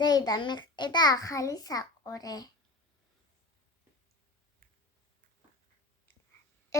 დედა მიყიდა ახალი საყურე.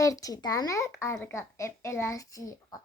ერთი დამე კარგა პეპელასი იყო,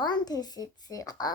ოღონდ ისიც იყო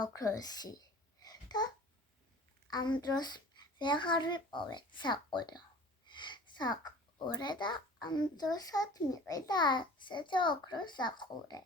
ოქროსი და ამ დროს ვეღარ ვიპოვეთ საყურე და ამ დროსაც მიყიდა ასეთი ოქროს საყურე.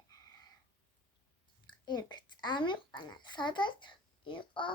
იქ წამიყვანა, სადაც იყო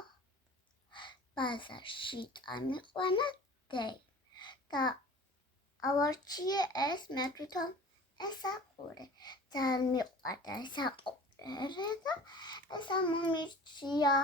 ბაზარში წამიყვანა დეი და ავარჩიე ეს მე თვითონ ეს საყურე. ძალიან მიყვარდა ეს საყურე და ეს მომირჩია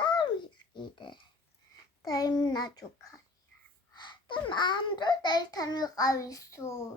და ვიყიდე და იმ ნაჩუქარია და ამ დროს ერთთან ვიყავი სულ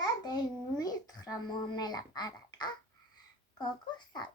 და დეი მითხრა მომელაპარაკა გოგოსთან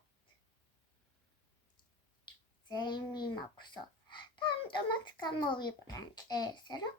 ზეიმი მაქვსო და ამიტომაც გამოვიბრანჭე ესე რომ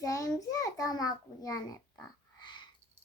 ზეიმზე არ დამაგვიანება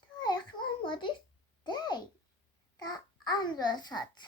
და ეხლა მოდის დეი და ამ დროსაც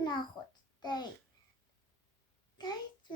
ვნახოთ დეიც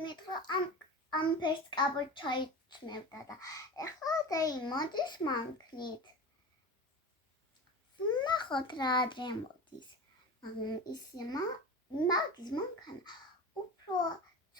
მითხრა ამ ფერს კაბოთ ჩაიცმევდა და ეხლა დეი მოდის მანქნით. ვნახოთ რა ადრე მოდის, მაგრამ მაგის მანქანა უფრო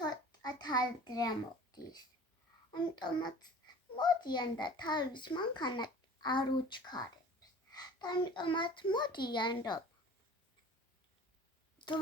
ცოტათ ადრე მოდის. ამიტომაც მოდიან და თავის მანქანა არ უჩქარებს და ამიტომაც მოდიან რომ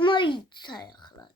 მოიცა ეხლა